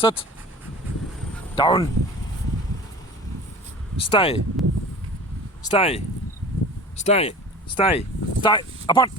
Sit. Down. Stay. Stay. Stay. Stay. Stay. Upon.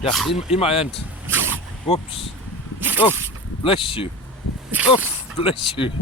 Yeah, in my hand. Whoops. Oh, bless you. Oh, bless you.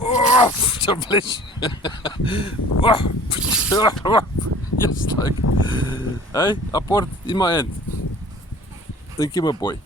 Oh, bless you. Yes, like. Hey, apport in my hand. Thank you, my boy.